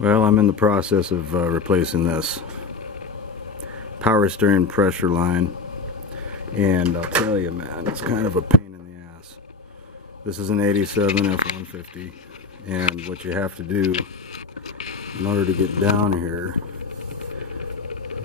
Well, I'm in the process of replacing this power steering pressure line, and I'll tell you, man, it's kind of a pain in the ass. This is an 87 F150, and what you have to do in order to get down here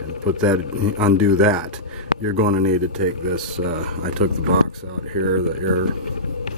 and put that, undo that, you're going to need to take this, I took the box out here, the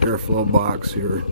airflow box here.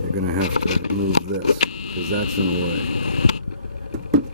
You're going to have to move this, because that's in the way.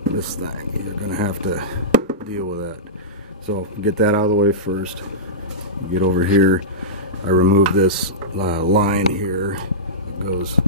This thing, you're going to have to deal with that. So get that out of the way first. You get over here, I remove this line here. It goes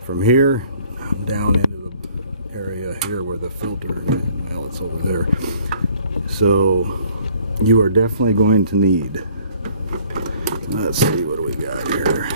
from here down into the area here where the filter, well, it's over there. So you are definitely going to need, let's see, what do we got here?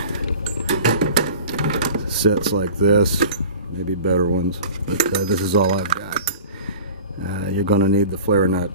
Sets like this, maybe better ones, but this is all I've got. You're going to need the flare nut.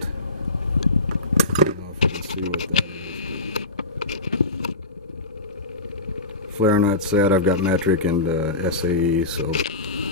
I don't know if you can see what that is. Flare nut set, I've got metric and SAE, so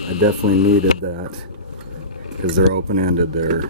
I definitely needed that because they're open-ended there,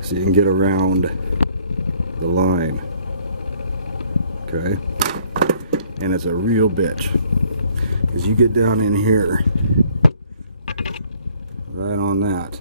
so you can get around the line. Okay, and it's a real bitch. As you get down in here, right on that,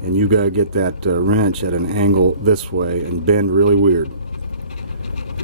and you gotta get that wrench at an angle this way and bend really weird,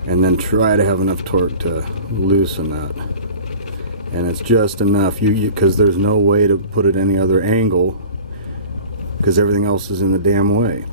and then try to have enough torque to loosen that. And it's just enough, because there's no way to put it any other angle, because everything else is in the damn way.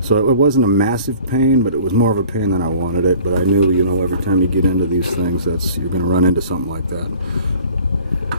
So it wasn't a massive pain, but it was more of a pain than I wanted it. But I knew, you know, every time you get into these things, you're going to run into something like that.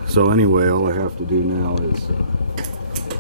So anyway, all I have to do now is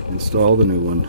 install the new one,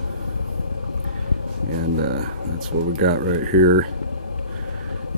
and that's what we got right here.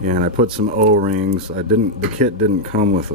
And I put some O-rings. The kit didn't come with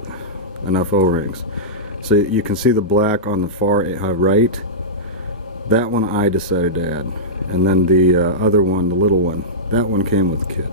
enough O-rings, so you can see the black on the far right. That one I decided to add. And then the other one, the little one, that one came with the kit.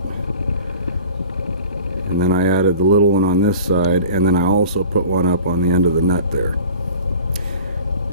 And then I added the little one on this side, and then I also put one up on the end of the nut there.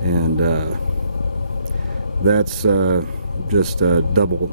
And that's just a double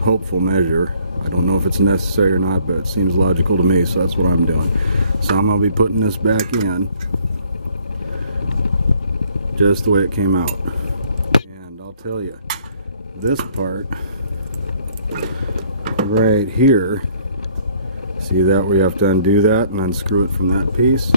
hopeful measure. I don't know if it's necessary or not, but it seems logical to me, so that's what I'm doing. So I'm going to be putting this back in just the way it came out. And I'll tell you, this part right here, see that, where you have to undo that and unscrew it from that piece.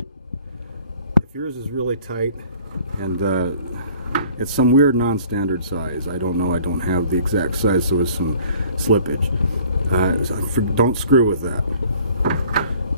If yours is really tight and it's some weird non-standard size, I don't know, I don't have the exact size, so there's some slippage, don't screw with that.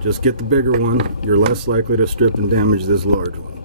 Just get the bigger one. You're less likely to strip and damage this large one.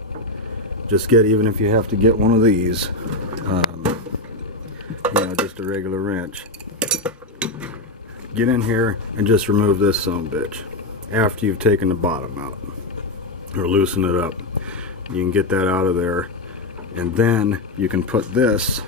Just get, even if you have to get one of these, you know, just a regular wrench. Get in here and just remove this son of a bitch after you've taken the bottom out, or loosen it up. You can get that out of there, and then you can put this.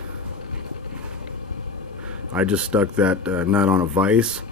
I just stuck that nut on a vise,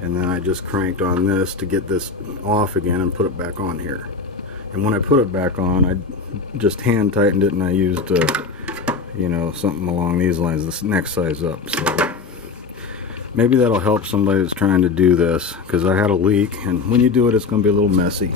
and then I just cranked on this to get this off again and put it back on here. And when I put it back on, I just hand tightened it, and I used you know, something along these lines, this next size up. So maybe that'll help somebody that's trying to do this, because I had a leak, and when you do it, it's going to be a little messy.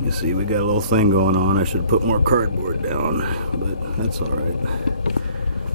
You see, we got a little thing going on. I should put more cardboard down, but that's all right.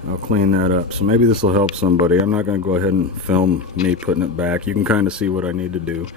I'll clean that up. So maybe this will help somebody. I'm not going to go ahead and film me putting it back. You can kind of see what I need to do,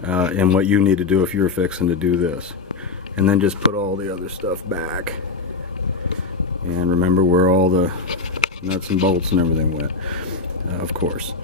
and what you need to do if you're fixing to do this. And then just put all the other stuff back. And remember where all the nuts and bolts and everything went, of course.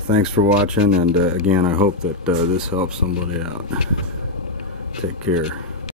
Thanks for watching, and again, I hope that this helps somebody out. Take care.